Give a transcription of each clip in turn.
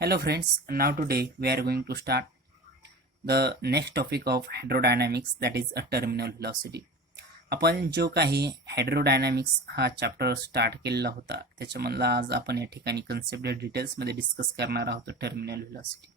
Hello friends, now today we are going to start the next topic of hydrodynamics, that is a terminal velocity. आपण जो काही हायड्रोडायनामिक्स हा chapter start केलेला होता त्याच्यामधला आज आपण या ठिकाणी कन्सेप्ट डिटेल्समध्ये डिस्कस करणार आहोत. Terminal velocity.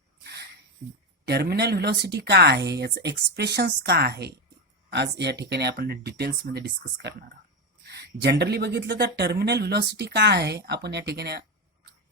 टर्मिनल व्हेलॉसिटी का आहे, याचं एक्सप्रेशन्स का आहे, आज या ठिकाणी आपण डिटेल्समध्ये डिस्कस करणार आहोत. जनरली बघितलं तर टर्मिनल व्हेलॉसिटी का आहे आपण या ठिकाणी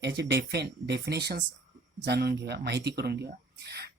याची डेफिनेशन्स जाणून घेऊया, माहिती करून घेऊया.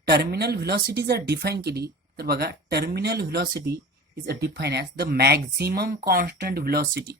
टर्मिनल व्हेलॉसिटी जर डिफाईन केली तर बघा, terminal velocity is define as the maximum constant velocity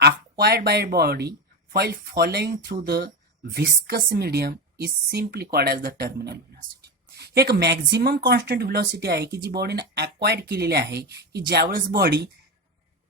acquired by body while following through the viscous medium is simply called as the terminal velocity. एक मॅक्झिमम कॉन्स्टंट व्हेलॉसिटी आहे की जी बॉडीने अक्वायर्ड केलेली आहे, की ज्यावेळेस बॉडी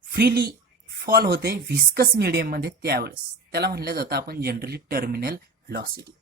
फ्रीली फॉल होते viscous medium मध्ये त्यावेळेस त्याला म्हणलं जातं आपण generally terminal velocity.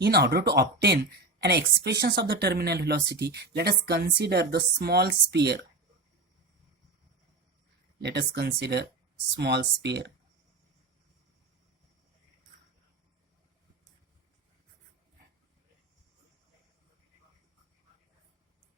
In order to obtain an expression of the terminal velocity, let us consider the small sphere. Let us consider small sphere.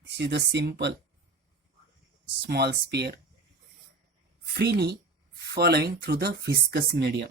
This is the simple small sphere freely following through the viscous medium.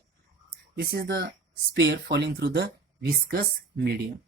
This is the sphere falling through the viscous medium.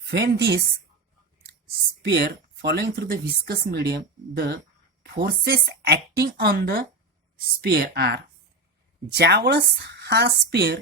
When this sphere following through the viscous medium, the forces acting on the sphere are, ज्यावेळेस हा sphere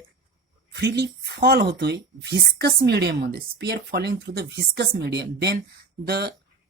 freely fall होतोय viscous medium मध्ये, sphere falling through the viscous medium, then the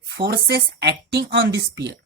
forces acting on this sphere.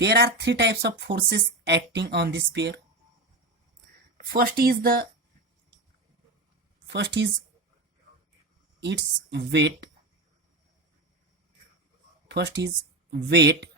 There are three types of forces acting on this sphere. First is its weight. First is weight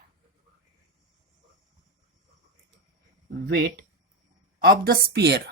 of the sphere.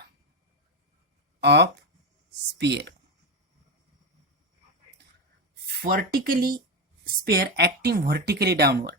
Vertically, sphere acting vertically downward.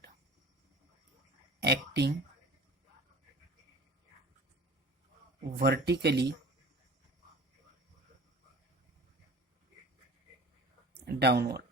Vertically downwards.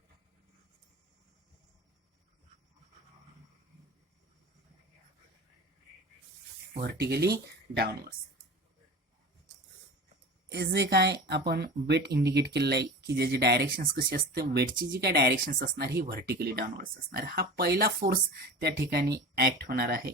जे काय आपण wait indicate केलेलं आहे की ज्याची डायरेक्शन्स कशी असते, वेटची जी काय डायरेक्शन्स असणार ही व्हर्टिकली डाऊनवर्ड्स असणार. हा पहिला फोर्स त्या ठिकाणी ऍक्ट होणार आहे.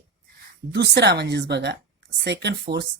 दुसरा म्हणजेच बघा, second force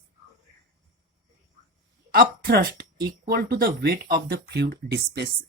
upthrust equal to the weight of the fluid displace.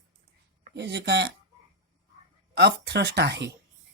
हे जे काय अपथ्रस्ट आहे,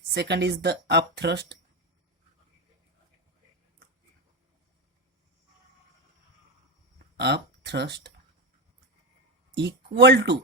second is the upthrust equal to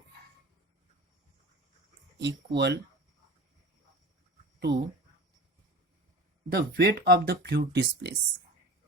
the weight of the fluid displaced,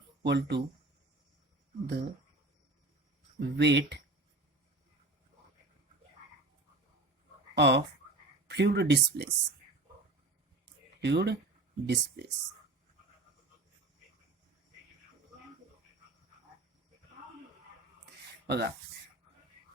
equal to the weight of fluid displaced. बघा,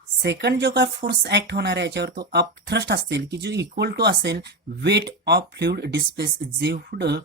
सेकंड जो काय force act होणार आहे याच्यावर तो अपथ्रस्ट असेल की जो इक्वल टू असेल वेट ऑफ फ्लुइड डिस्प्लेस. जेवढं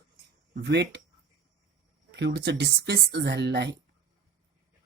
वेट फ्लुइडचं डिस्प्लेस झालेलं आहे,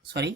सॉरी,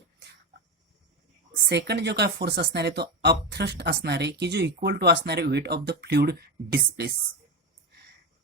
सेकंड जो काय फोर्स असणार आहे तो अपथ्रस्ट असणार आहे की जो इक्वल टू असणार आहे weight of the fluid displace.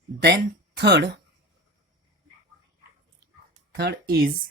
Then third is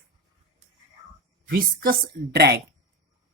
viscous drag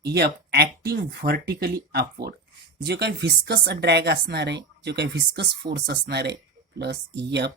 F acting vertically upward. जो काही व्हिस्कस ड्रॅग असणार आहे, जो काही व्हिस्कस फोर्स असणार आहे, plus F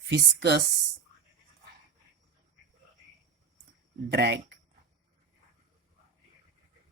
viscous drag,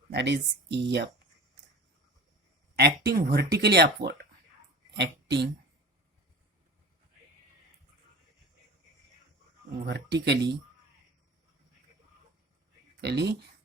that is F acting vertically upward.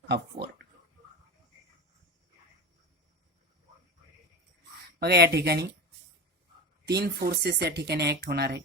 Upward. बघा, या ठिकाणी तीन फोर्सेस या ठिकाणी ऍक्ट होणार आहे.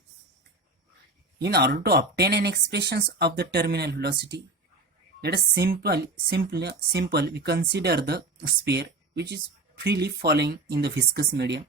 In order to obtain an expression of the terminal velocity, let us simple we consider the sphere which is freely falling in the viscous medium.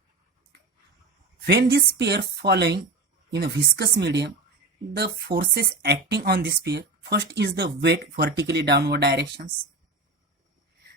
When this sphere falling in a viscous medium, the forces acting on this sphere, first is the weight vertically downward directions.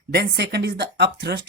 Then second is the upthrust,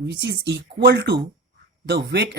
which is equal to the weight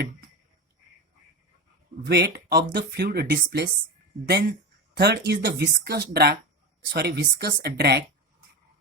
of the fluid displaced. Then third is the viscous drag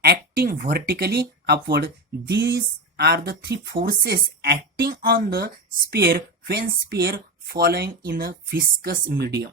acting vertically upward. These are the three forces acting on the sphere when sphere falling in a viscous medium.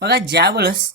बघा ज्या वेळेस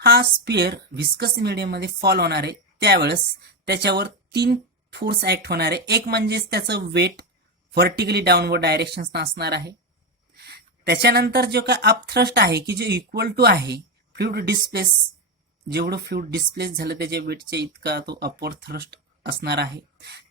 हा sphere viscous medium मध्ये फॉल होणार आहे त्यावेळेस त्याच्यावर तीन फोर्स ऍक्ट होणार आहे. एक म्हणजे त्याचं वेट व्हर्टिकली डाऊनवर्ड डायरेक्शन असणार आहे. त्याच्यानंतर जो काय अपथ्रस्ट आहे की जो इक्वल टू आहे फ्लुइड डिस्प्लेस, जेवढं फ्लुइड डिस्प्लेस झालं त्याच्या वेटच्या इतका तो अपवर्ड थ्रस्ट असणार आहे.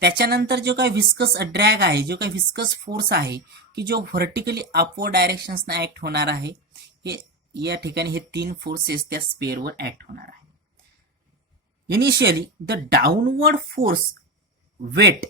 त्याच्यानंतर जो काय विस्कस ड्रॅग आहे, जो काय विस्कस फोर्स आहे की जो व्हर्टिकली अपवर्ड डायरेक्शन्सना ऍक्ट होणार आहे, हे या ठिकाणी हे तीन फोर्सेस त्या स्पेअरवर ऍक्ट होणार आहे. Initially the downward force weight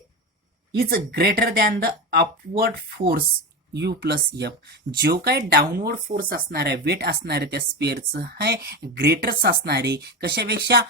is greater than the upward force you plus F. जो काय डाऊनवर्ड फोर्स असणार आहे, वेट असणार आहे त्या स्पेअरचं हे ग्रेटर्स असणार आहे कशापेक्षा,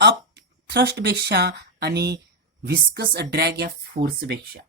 अप थ्रस्ट पेक्षा आणि विस्कस ड्रॅग या फोर्स पेक्षा.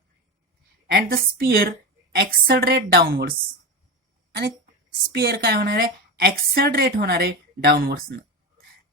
And the sphere accelerate downwards, आणि स्पिअर काय होणार आहे, एक्सलरेट होणार आहे डाऊनवर्ड्सनं.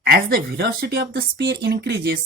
As the velocity of the sphere increases,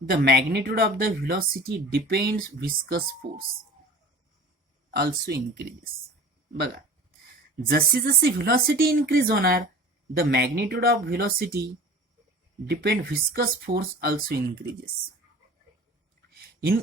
the magnitude of the velocity depends viscous force also increases. बघा जशी जशी व्हेलॉसिटी इन्क्रीज होणार, the magnitude of velocity depend viscous force also increases. In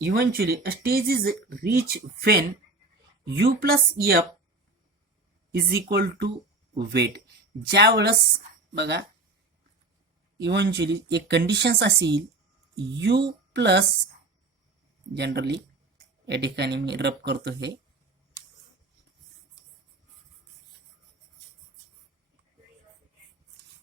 eventually a stage is reached when u plus f is equal to weight. ज्या वेळेस बघा इव्हेंच्युअली एक कंडिशन्स असेल u plus, generally या ठिकाणी मी रब करतो हे,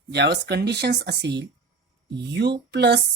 ज्यावेळेस कंडिशन्स असेल u plus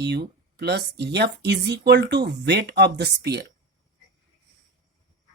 f is equal to weight of the sphere,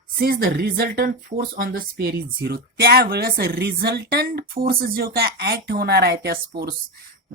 since the resultant force on the sphere is 0. त्यावेळेस रिझल्टंट फोर्स जो काय ऍक्ट होणार आहे त्या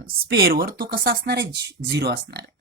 स्पेअरवर तो कसा असणार आहे, 0 असणार आहे.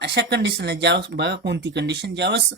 अशा कंडिशनला ज्यावेळेस बघा कोणती कंडिशन, ज्यावेळेस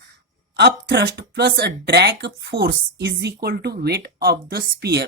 upthrust plus drag force is equal to weight of the sphere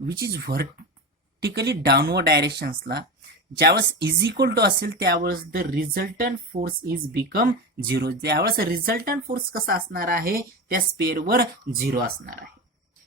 which is vertically downward डायरेक्शन्सला ज्यावेळेस इज इक्वल टू असेल त्यावेळेस the resultant force is become 0. ज्यावेळेस रिझल्टंट फोर्स कसा असणार आहे त्या स्पेअरवर 0 असणार आहे.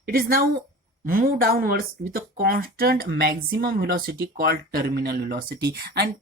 It is now move downwards with a constant maximum velocity called terminal velocity. आणि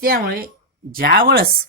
त्यामुळे ज्यावेळेस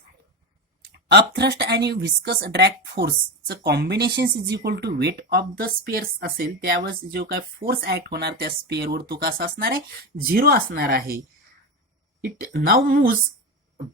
अपथ्रस्ट आणि विस्कस ड्रॅग फोर्सचं combination is equal to weight of the spheres असेल त्यावेळेस जो काय फोर्स ऍक्ट होणार त्या स्पेअरवर तो कसा असणार आहे, 0 असणार आहे. It now moves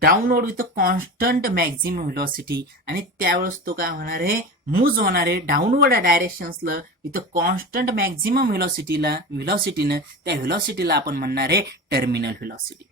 downward with a constant maximum velocity, आणि त्यावेळेस तो काय होणार आहे, मूव्ह होणार आहे डाऊनवर्ड डायरेक्शन्सला विथ अ कॉन्स्टंट मॅक्झिमम व्हेलॉसिटीनं त्या व्हेलॉसिटीला आपण म्हणणार आहे टर्मिनल व्हेलॉसिटी.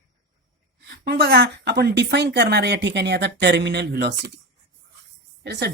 मग बघा आपण डिफाईन करणार या ठिकाणी आता terminal velocity.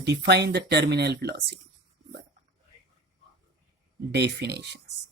Define the terminal velocity. Definitions.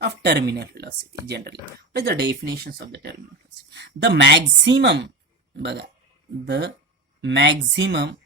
Of terminal velocity generally. What is the definitions of the terminal velocity? The maximum, बघा, the maximum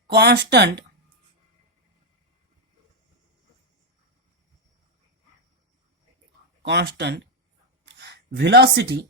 constant velocity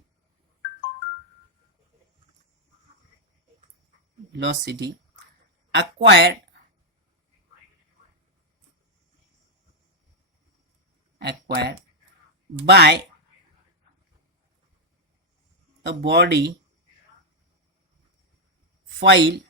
acquired by a body while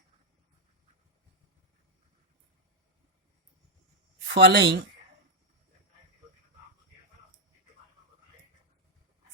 following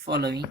following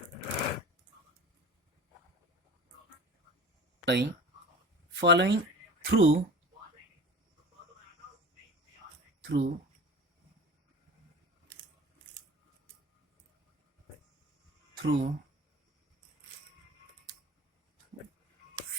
following through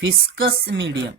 viscous medium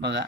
बघा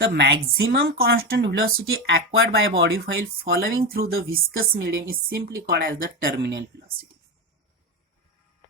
the maximum constant velocity acquired by a body while following through the viscous medium is simply called as the terminal velocity.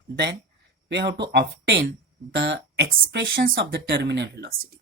Then we have to obtain the expressions of the terminal velocity.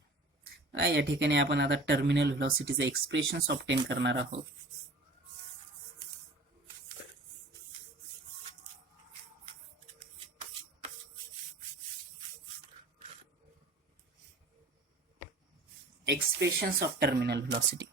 या ठिकाणी आपण आता टर्मिनल व्हेलॉसिटीचे expressions obtain करणार आहोत. Expressions of terminal velocity.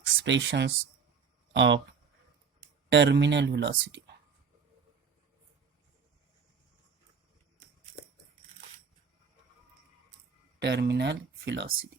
Expressions of terminal velocity. Terminal velocity.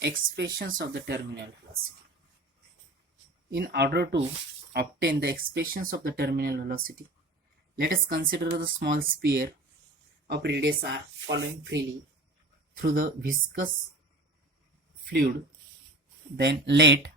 Expressions of the terminal velocity. In order to obtain the expressions of the terminal velocity, let us consider the small sphere of radius r following freely through the viscous fluid. Then let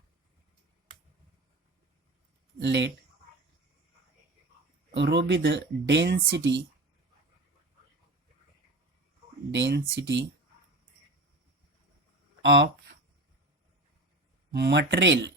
rho be the density of material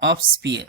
of sphere.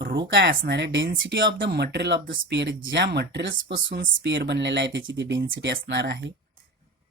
रो काय असणार आहे? Density of the material of the sphere. ज्या materials पासून sphere बनलेला आहे त्याची ती density असणार आहे.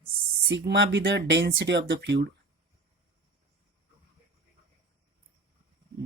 Sigma be the density of the fluid.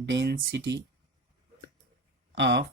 Density of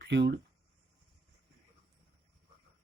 fluid.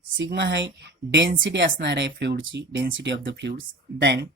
Sigma है डेन्सिटी असणार आहे फ्लुइडची, density of the fluids. Then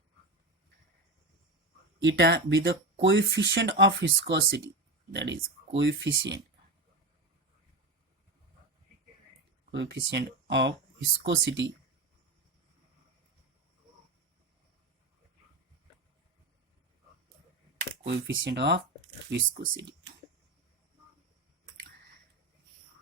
eta be the coefficient of viscosity. That is coefficient of viscosity.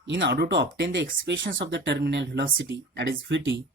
In order to obtain the expressions of the terminal velocity, that is Vt,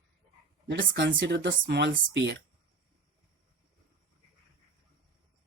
let us consider the small sphere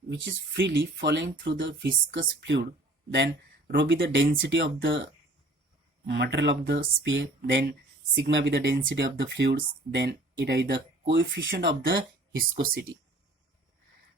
which is freely flowing through the viscous fluid. Then rho be the density of the material of the sphere. Then sigma be the density of the fluids. Then it is the coefficient of the viscosity.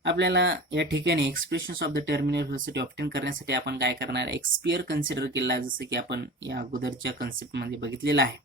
आपल्याला या ठिकाणी expressions of the terminal velocity obtain करण्यासाठी आपण काय करणार आहे? एक spear consider केला आहे, जसं की आपण या अगोदरच्या कन्सेप्ट मध्ये बघितलेला आहे.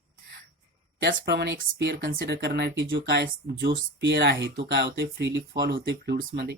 त्याचप्रमाणे एक स्पियर कन्सिडर करणार की जो स्पियर आहे तो काय होतोय? फ्रीली फॉल होतोय फ्लुइड्स मध्ये.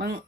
मग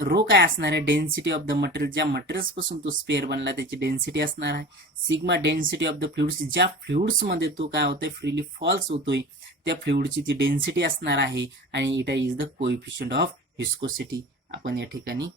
रो काय असणार आहे? Density of the material. ज्या मटेरियल्स पासून तो स्पेअर बनला त्याची डेन्सिटी असणार आहे. Sigma density of the fluids. ज्या फ्लुइड्स मध्ये तो काय होतोय? फ्रीली फॉल्स होतोय त्या फ्लुइडची ती डेन्सिटी असणार आहे. आणि it is the coefficient of viscosity आपण या ठिकाणी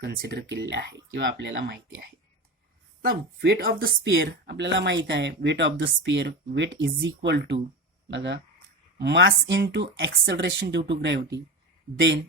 कन्सिडर केलेले आहे किंवा आपल्याला माहिती आहे. तर वेट ऑफ द स्पेअर आपल्याला माहित आहे. Weight of the sphere, weight is equal to बघा mass into acceleration due to gravity. Then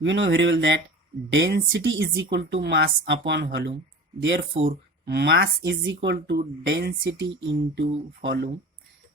we know very well that density is equal to mass upon volume. Therefore mass is equal to density into volume.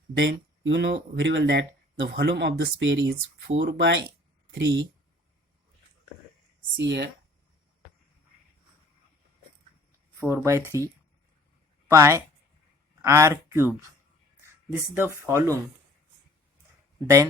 Then you know very well that the volume of the sphere is 4/3 here 4/3 pi r cube. This is the volume. Then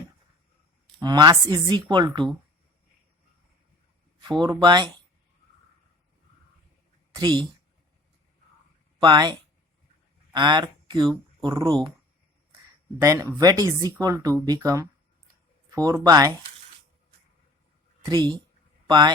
mass is equal to 4/3 pi r cube rho. Then weight is equal to become 4/3 pi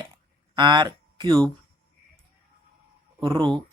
r cube rho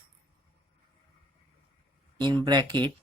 in bracket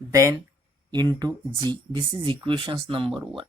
then into g. This is equations number 1.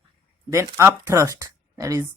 Then upthrust, that is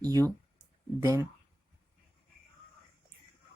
u, then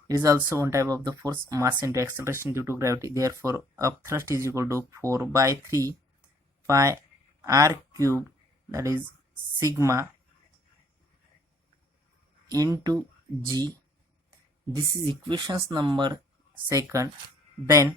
it is also one type of the force, mass into acceleration due to gravity. Therefore upthrust is equal to 4 by 3 pi r cube, that is sigma, into g. This is equations number 2. Then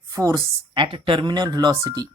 force at terminal velocity,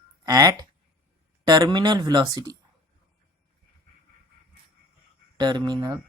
terminal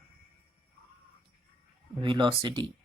velocity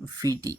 Vt,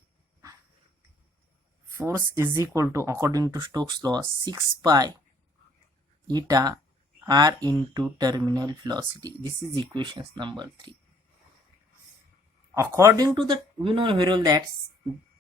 force is equal to, according to Stokes law, 6 pi eta r into terminal velocity. This is equations number 3. According to the, we know very well that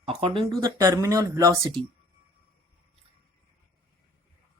according to the terminal velocity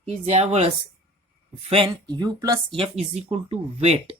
is ज्यावेळेस when u plus f is equal to weight,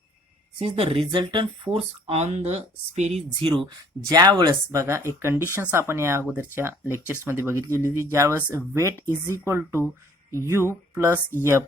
since the resultant force on the sphere is 0, ज्यावेळेस बघा एक कंडिशन्स आपण या अगोदरच्या लेक्चर्स मध्ये बघितलेली होती, ज्यावेळेस weight is equal to u plus f,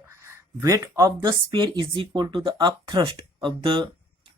weight of the sphere is equal to the upthrust of the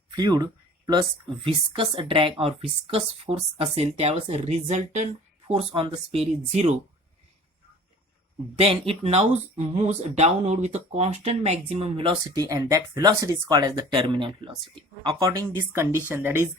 fluid plus viscous drag or viscous force असेल, त्यावेळेस resultant force on the sphere is 0, then it now moves downward with a constant maximum velocity, and that velocity is called as the terminal velocity. According this condition, that is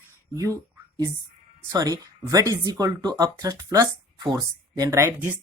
weight is equal to upthrust plus force. Then write this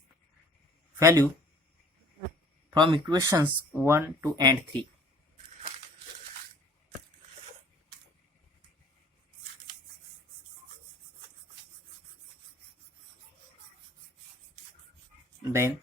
value from equations 1, 2 and 3. Then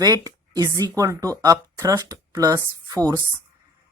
weight is equal to upthrust plus force.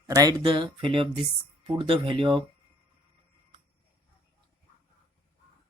Write the value of this, put the value of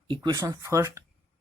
equation first,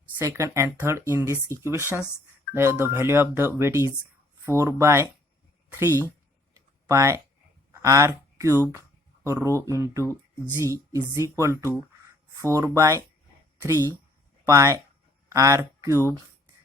second and third in these equations. The value of the weight is 4 by 3 pi r cube rho into g is equal to 4 by 3 pi r cube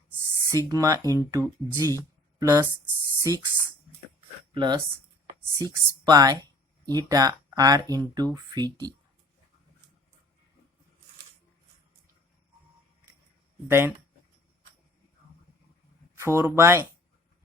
sigma into g plus 6 pi eta r into Vt. Then 4 by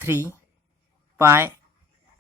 3 pi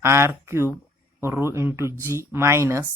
r cube rho into g minus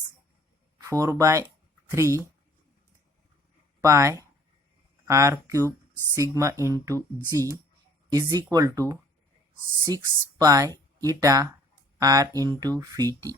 4 by 3 pi r cube sigma into g is equal to 6 pi eta r into Vt.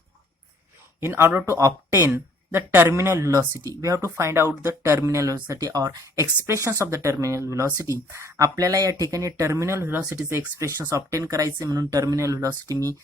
In order to obtain the terminal velocity, we have to find out the terminal velocity or expressions of the terminal velocity. आपल्याला या ठिकाणी टर्मिनल व्हेलॉसिटीचे expressions obtain करायचे, म्हणून terminal velocity मी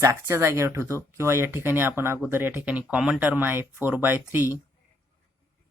जागच्या जागेवर ठेवतो, किंवा या ठिकाणी आपण अगोदर या ठिकाणी कॉमन टर्म आहे 4/3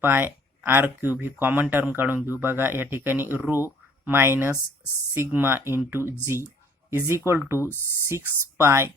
पाय आर क्यूब ही कॉमन टर्म काढून घेऊ. बघा या ठिकाणी rho minus sigma into g is equal to 6 pi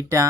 eta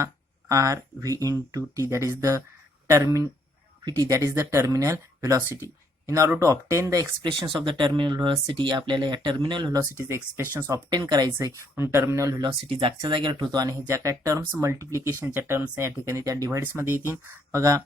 r v into t, that is the Vt, that is the terminal velocity. In order to obtain the expressions of the terminal velocity, आपल्याला या टर्मिनल व्हेलॉसिटीचे expressions obtain करायचे, म्हणून terminal velocity जागच्या जागेवर ठेवतो आणि हे ज्या काही टर्म्स मल्टिप्लिकेशनच्या टर्म्स या ठिकाणी त्या डिव्हाइड्स मध्ये येतील. बघा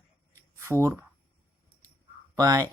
4 पाय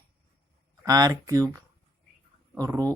आर क्यूब रो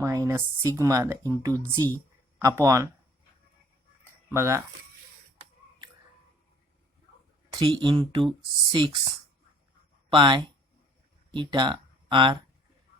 मायनस सिग्मा इंटू जी अपॉन बघा 3 into 6 pi eta r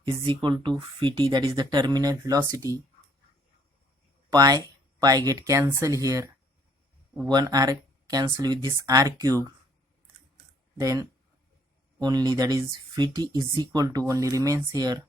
is equal to Vt, that is the terminal velocity. Pi get cancel here, 1 r cancel with this r cube, then only, that is Vt is equal to, only remains here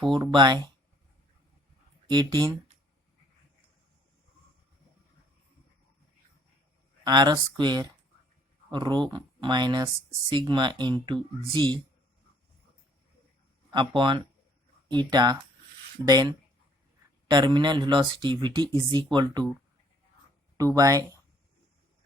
4 by 18 r square rho minus sigma into g upon eta. Then terminal velocity Vt is equal to 2 by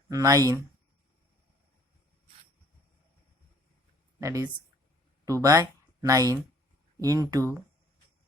9 that is 2 by 9 into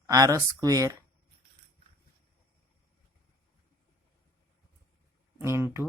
r square into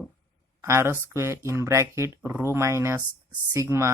r square in bracket rho minus sigma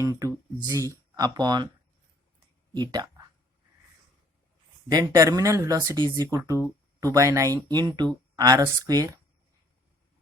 into g upon eta. Then terminal velocity is equal to 2 by 9 into r square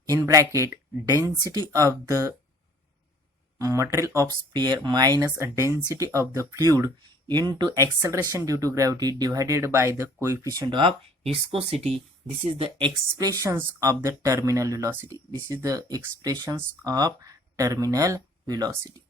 in bracket density of the material of sphere minus density of the fluid into acceleration due to gravity divided by the coefficient of viscosity. This is the expressions of the terminal velocity. This is the expressions of terminal velocity.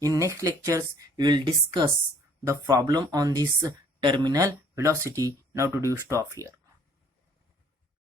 In next lectures, we will discuss the problem on this terminal velocity. Now today we stop here.